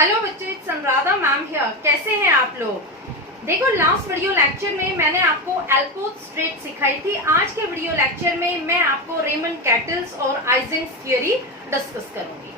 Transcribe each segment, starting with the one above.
Hello बच्चों, it's Anuradha ma'am here. कैसे हैं आप लोग? देखो, लास्ट वीडियो लेक्चर में मैंने आपको एल्पोथ ट्रेट सिखाई थी। आज के वीडियो लेक्चर में मैं आपको रेमंड कैटल्स और आइजेंक्स थियरी डिस्कस करूंगी।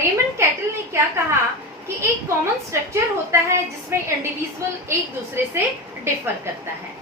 रेमंड कैटल ने क्या कहा कि एक कॉमन स्ट्रक्चर होता है जिसमें इंडिविजुअल एक दूसरे से डिफर करता है।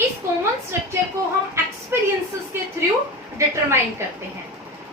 इस कॉमन स्ट्रक्चर को हम एक्सपीरियंसेस के थ्रू डिटरमाइन करते हैं।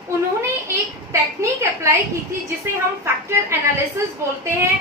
उन्होंने एक टेक्निक अप्लाई की थी जिसे हम फैक्टर एनालिसिस बोलते हैं।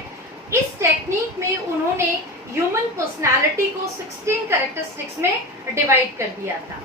इस टेक्निक में उन्होंने ह्यूमन पर्सनालिटी को 16 कैरेक्टरिस्टिक्स में डिवाइड कर दिया था।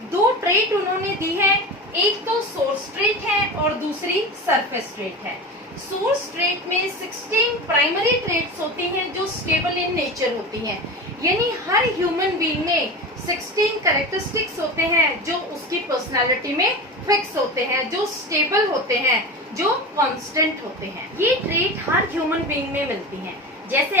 दो ट्रेट उन्होंने दी है, एक तो सोर्स ट्रेट है और दूसरी सरफेस ट्रेट है। सोर्स ट्रेट में 16 प्राइमरी ट्रेट्स होती हैं जो स्टेबल इन नेचर होती हैं, यानी हर ह्यूमन बीइंग में 16 कैरेक्टरिस्टिक्स होते हैं जो उसकी पर्सनालिटी में फिक्स होते हैं, जो स्टेबल होते हैं, जो कांस्टेंट होते हैं। ये ट्रेट हर ह्यूमन बीइंग में मिलती हैं। जैसे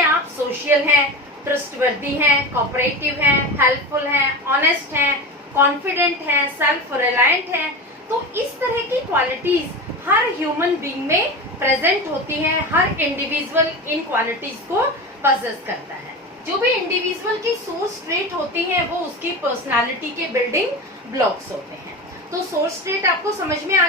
आप सोशल हैं, ट्रस्टवर्दी हैं, कोऑपरेटिव हैं, हेल्पफुल हैं, ऑनेस्ट हैं, कॉन्फिडेंट हैं, सेल्फ रिलायंट हैं। तो इस तरह की क्वालिटीज हर ह्यूमन बीइंग में प्रेजेंट होती हैं। हर इंडिविजुअल इन क्वालिटीज को पजेस करता है। जो भी इंडिविजुअल की सोर्स ट्रेट होती है वो उसकी पर्सनालिटी के बिल्डिंग ब्लॉक्स होते हैं। तो सोर्स ट्रेट आपको समझ में आ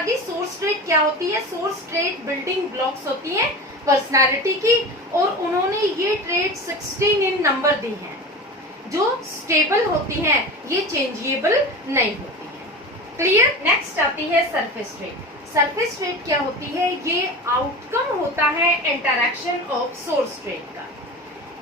गई। सोर्स ट्रेट क्या होती है? सोर्स ट्रेट बिल्डिंग ब्लॉक्स होती है पर्सनालिटी की, और उन्होंने ये ट्रेट 16 इन नंबर दी हैं जो स्टेबल होती हैं, ये चेंजेबल नहीं होती हैं। क्लियर? नेक्स्ट आती है सरफेस ट्रेट। सरफेस ट्रेट क्या होती है? ये आउटकम होता है इंटरैक्शन ऑफ सोर्स ट्रेट का।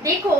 देखो,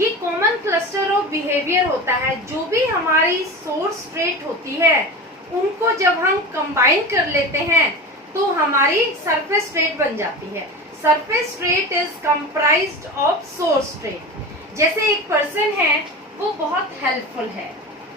ये कॉमन क्लस्टर ऑफ बिहेवियर होता है। जो भी हमारी सोर्स ट्रेट होती है उनको जब हम कंबाइन कर लेते हैं तो हमारी सरफेस ट्रेट बन जाती है। Surface trait is comprised of source trait. जैसे एक पर्सन है, वो बहुत हेल्पफुल है,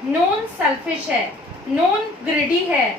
नॉन सेल्फिश है, नॉन ग्रिडी है,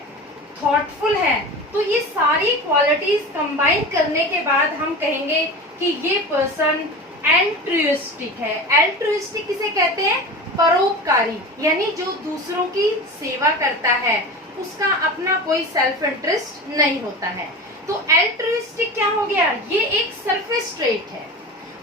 थॉटफुल है। तो ये सारी क्वालिटीज कंबाइन करने के बाद हम कहेंगे कि ये पर्सन एल्ट्रुइस्टिक है। एल्ट्रुइस्टिक किसे कहते हैं? परोपकारी, यानी जो दूसरों की सेवा करता है, उसका अपना कोई सेल्फ इंटरेस्ट नहीं होता है। तो एल्ट्रुइस्टिक क्या हो गया? ये एक सरफेस ट्रेट है।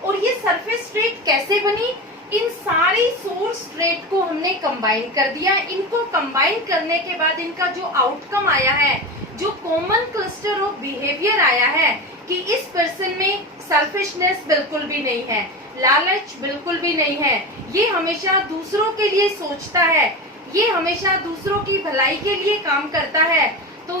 और ये सरफेस ट्रेट कैसे बनी? इन सारी सोर्स ट्रेट को हमने कंबाइन कर दिया। इनको कंबाइन करने के बाद इनका जो आउटकम आया है, जो कॉमन क्लस्टर ऑफ बिहेवियर आया है कि इस पर्सन में सेल्फिशनेस बिल्कुल भी नहीं है, लालच बिल्कुल भी नहीं है, ये हमेशा दूसरों के लिए सोचता है, ये हमेशा दूसरों की भलाई के लिए काम करता है। तो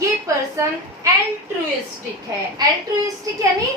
ये पर्सन एल्ट्रुइस्टिक है। एल्ट्रुइस्टिक यानी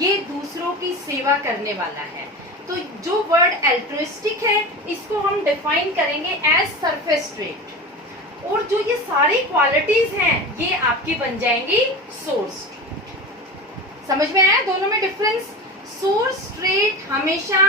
ये दूसरों की सेवा करने वाला है। तो जो वर्ड एल्ट्रुइस्टिक है इसको हम डिफाइन करेंगे एज सरफेस ट्रेट। और जो ये सारी क्वालिटीज हैं ये आपकी बन जाएंगी सोर्स। समझ में आया दोनों में डिफरेंस? सोर्स ट्रेट हमेशा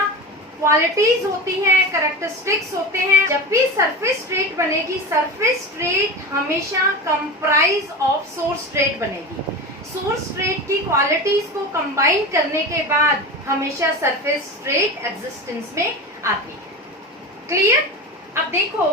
क्वालिटीज होती हैं, कैरेक्टरिस्टिक्स होते हैं। जब भी सरफेस ट्रेट बनेगी, सरफेस ट्रेट हमेशा कंप्राइज ऑफ सोर्स ट्रेट बनेगी। सोर्स ट्रेट की क्वालिटीज को कंबाइन करने के बाद हमेशा सरफेस ट्रेट एग्जिस्टेंस में आती है। क्लियर? अब देखो,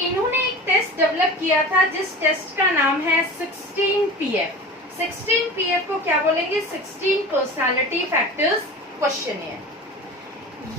इन्होंने एक टेस्ट डेवलप किया था जिस टेस्ट का नाम है 16PF। 16PF को क्या बोलेंगे? 16 पर्सनालिटी फैक्टर्स क्वेश्चनियर।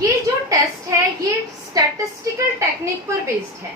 ये जो टेस्ट है ये स्टैटिस्टिकल टेक्निक पर बेस्ड है।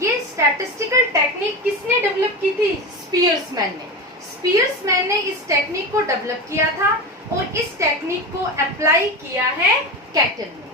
ये स्टैटिस्टिकल टेक्निक किसने डेवलप की थी? स्पीयर्समैन ने। स्पीयर्समैन ने इस टेक्निक को डेवलप किया था और इस टेक्निक को अप्लाई किया है कैटल ने।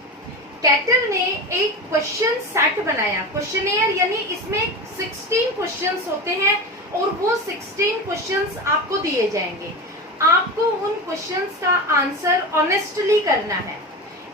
कैटल ने एक क्वेश्चन सेट बनाया, क्वेश्चनियर, यानी इसमें 16 क्वेश्चंस होते हैं और वो 16 क्वेश्चंस आपको दिए जाएंगे। आपको उन क्वेश्चंस का आंसर ऑनेस्टली करना है।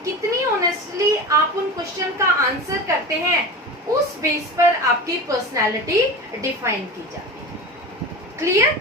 कितनी ऑनेस्टली आप उन क्वेश्चन का आंसर करते हैं, उस बेस पर आपकी पर्सनालिटी डिफाइन की जाती है। क्लियर?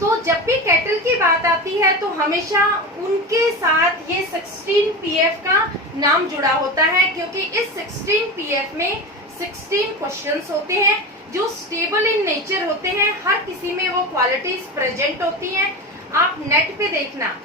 तो जब भी कैटल की बात आती है तो हमेशा उनके साथ ये 16PF का नाम जुड़ा होता है, क्योंकि इस 16PF में 16 क्वेश्चंस होते हैं जो स्टेबल इन नेचर होते हैं। हर किसी में वो क्वालिटीज प्रेजेंट होती हैं। आप नेट पे देखना,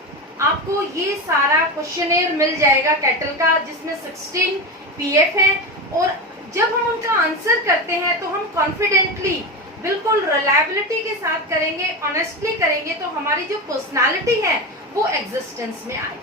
आपको ये सारा क्वेश्चनियर मिल जाएगा कैटल का, जिसमें 16PF है। और जब हम उनका आंसर करते हैं तो हम कॉन्फिडेंटली, बिल्कुल रिलायबिलिटी के साथ करेंगे, ऑनेस्टली करेंगे, तो हमारी जो पर्सनालिटी है वो एग्जिस्टेंस में आए।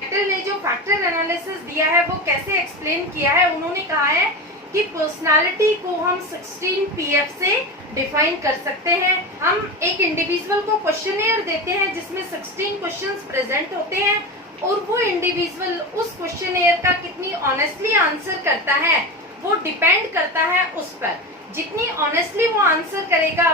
कैटल ने जो फैक्टर एनालिसिस दिया है वो कैसे एक्सप्लेन किया है, उन्होंने कहा है कि पर्सनालिटी को हम 16 पीएफ से डिफाइन कर सकते हैं। हम एक इंडिविजुअल को क्वेश्चनेयर देते हैं जिसमें 16 क्वेश्चंस प्रेजेंट होते हैं और वो इंडिविजुअल उस क्वेश्चनेयर का कितनी ऑनेस्टली आंसर करता है वो डिपेंड करता है उस पर। जितनी ऑनेस्टली वो आंसर करेगा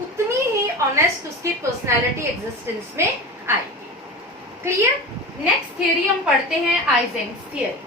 उतनी ही ऑनेस्ट उसकी पर्सनालिटी एग्जिस्टेंस में आएगी। क्लियर? नेक्स्ट थियोरी हम पढ़ते हैं आइजेंक्स थियोरी।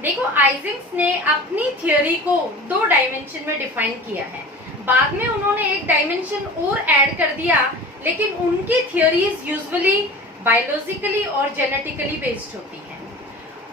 देखो, आइजेंक्स ने अपनी थियोरी को 2 डायमेंशन में डिफाइन किया है। बाद में उन्होंने एक डायमेंशन और ऐड कर दिया, लेकिन उनकी थियोरीज यूजुअली बायोलॉजिकली और जेनेटिकली बेस्ड होती हैं।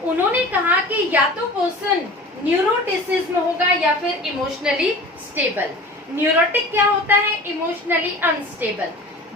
उन्होंने कहा कि या तो पर्सन न्यूरोटिसिज्म होगा या फिर इमोशनली स्टेबल। न्यूरोटिक क्या होता है? Emotionally unstable.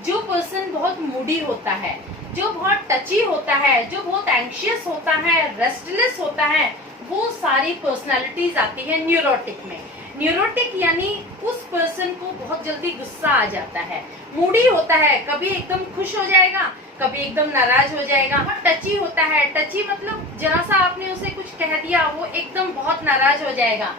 जो पर्सन बहुत मूडी होता है, जो बहुत टची होता है, जो बहुत एंग्शियस होता है, रेस्टलेस होता है, वो सारी पर्सनालिटीज आती है न्यूरोटिक में। न्यूरोटिक यानी उस पर्सन को बहुत जल्दी गुस्सा आ जाता है, मूडी होता है, कभी एकदम खुश हो जाएगा, कभी एकदम नाराज हो जाएगा। बहुत टची होता है, टची मतलब जरा सा आपने उसे कुछ कह दिया वो एकदम बहुत नाराज हो जाएगा।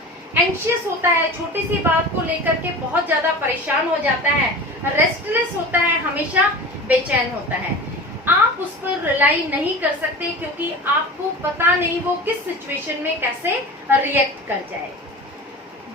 एंग्शियस होता है, छोटी सी बात को लेकर के बहुत ज्यादा परेशान हो जाता है। रेस्टलेस होता है, हमेशा बेचैन होता है। आप उस पर रिलाई नहीं कर सकते क्योंकि आपको पता नहीं वो किस सिचुएशन में कैसे रिएक्ट कर जाए।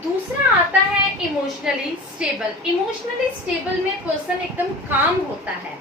दूसरा आता है इमोशनली स्टेबल। इमोशनली स्टेबल में पर्सन एकदम काम होता है,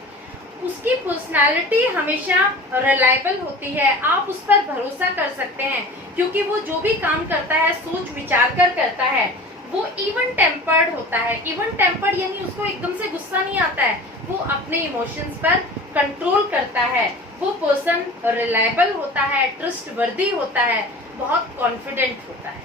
उसकी पर्सनालिटी हमेशा रिलायबल होती है, आप उस पर भरोसा कर सकते हैं क्योंकि वो जो भी काम करता है सोच विचार कर करता है। वो इवन टेम्पर्ड होता है। इवन टेम्पर्ड यानी उसको एकदम से गुस्सा नहीं आता है, वो अपने इमोशंस पर कंट्रोल करता है। वो पर्सन रिलायबल होता है, ट्रस्टवर्दी होता है, बहुत कॉन्फिडेंट होता है।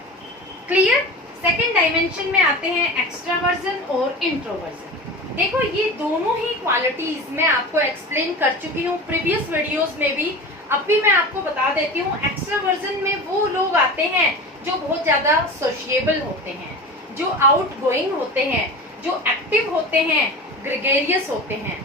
क्लियर? सेकेंड डायमेंशन में आते हैं एक्सट्रावर्जन और इंट्रोवर्जन। देखो, ये दोनों ही क्वालिटीज मैं आपको एक्सप्लेन कर चुकी हूँ प्रीवियस वीडियोस में भी। अब भी मैं आपको बता देती हूँ। एक्सट्रावर्जन में वो लोग आते हैं जो बहुत ज्यादा सोशिएबल होते हैं, जो आउटगोइंग होते हैं, जो एक्टिव होते हैं, ग्रेगेरियस होते हैं।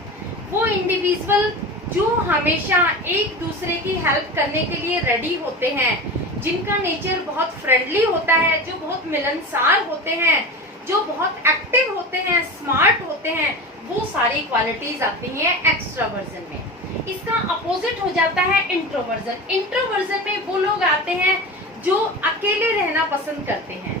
वो इंडिविजुअल जो हमेशा एक दूसरे की हेल्प करने के लिए रेडी होते हैं, जिनका नेचर बहुत फ्रेंडली होता है, जो बहुत मिलनसार होते हैं, जो बहुत एक्टिव होते हैं, स्मार्ट होते हैं, वो सारी क्वालिटीज आती हैं एक्स्ट्रावर्जन में। इसका अपोजिट हो जाता है इंट्रोवर्जन। इंट्रोवर्जन में वो लोग आते हैं जो अकेले रहना पसंद करते हैं,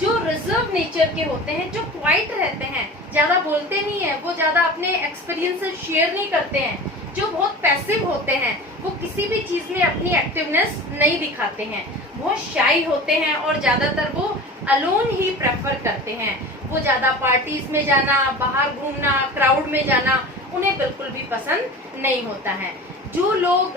जो रिजर्व नेचर के होते हैं, जो क्वाइट रहते हैं, ज्यादा बोलते नहीं है, वो ज्यादा अपने एक्सपीरियंसेस शेयर नहीं करते हैं, जो बहुत पैसिव होते हैं, वो किसी भी चीज में अपनी एक्टिवनेस नहीं दिखाते हैं, बहुत शाई होते हैं और ज्यादातर वो अलोन ही प्रेफर करते हैं। वो ज्यादा पार्टीज में जाना, बाहर घूमना, क्राउड में जाना उन्हें बिल्कुल भी पसंद नहीं होता है। जो लोग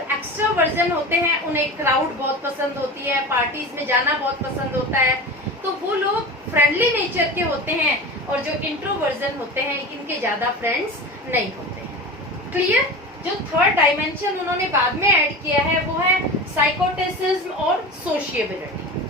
एक्स्ट्रावर्जन होते हैं उन्हें क्राउड बहुत पसंद होती है, पार्टीज में जाना बहुत पसंद होता है, तो वो लोग फ्रेंडली नेचर के होते हैं। और जो इंट्रोवर्जन होते हैं इनके ज्यादा फ्रेंड्स नहीं होते हैं। क्लियर? जो थर्ड डायमेंशन उन्होंने बाद में ऐड किया है वो है साइकोटिसिज्म और सोशिएबिलिटी।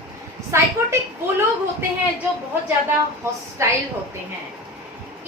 साइकोटिक वो लोग होते हैं जो बहुत ज्यादा हॉस्टाइल होते हैं,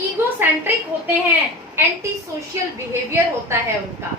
ईगोसेंट्रिक होते हैं, एंटी सोशल बिहेवियर होता है उनका।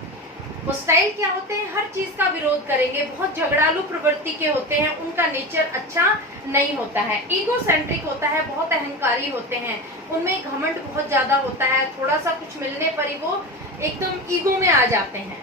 हॉस्टाइल क्या होते हैं? हर चीज का विरोध करेंगे, बहुत झगड़ालू प्रवृत्ति के होते हैं, उनका नेचर अच्छा नहीं होता है। ईगोसेंट्रिक होता है, बहुत अहंकारी होते हैं, उनमें घमंड बहुत ज्यादा होता है, थोड़ा सा कुछ मिलने पर ही वो एकदम ईगो में आ जाते हैं।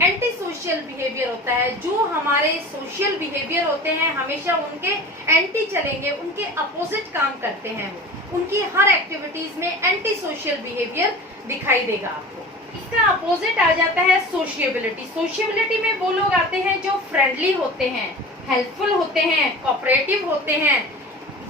एंटी सोशल बिहेवियर होता है, जो हमारे सोशल बिहेवियर होते हैं हमेशा उनके एंटी चलेंगे, उनके अपोजिट काम करते हैं। वो उनकी हर एक्टिविटीज में एंटी सोशल बिहेवियर दिखाई देगा आपको। इसका अपोजिट आ जाता है सोशिएबिलिटी। सोशिएबिलिटी में वो लोग आते हैं जो फ्रेंडली होते हैं, हेल्पफुल होते हैं, कोऑपरेटिव होते हैं।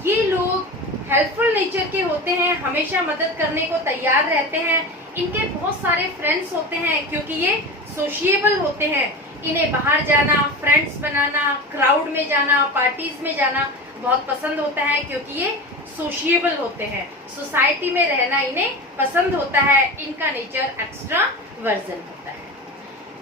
ये लोग हेल्पफुल नेचर के होते हैं, हमेशा मदद करने को तैयार रहते हैं। इनके बहुत सारे फ्रेंड्स होते हैं क्योंकि ये सोशिएबल होते हैं। इन्हें बाहर जाना, फ्रेंड्स बनाना, क्राउड में जाना, पार्टीज में जाना बहुत पसंद होता है क्योंकि ये सोशिएबल होते हैं, सोसाइटी में रहना इन्हें पसंद होता है। इनका नेचर एक्स्ट्रावर्जन होता है।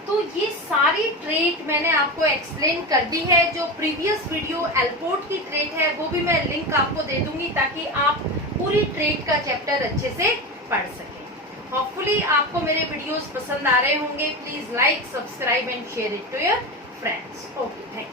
तो ये सारी ट्रेट मैंने आपको एक्सप्लेन कर दी है। जो प्रीवियस वीडियो एलपोर्ट की ट्रेट है वो भी मैं लिंक आपको दे दूंगी ताकि आप पूरी ट्रेट का चैप्टर अच्छे से पढ़ सकें। होपफुली आपको मेरे वीडियोस पसंद आ रहे होंगे. Please like, subscribe and share it to your friends. Okay, thank you.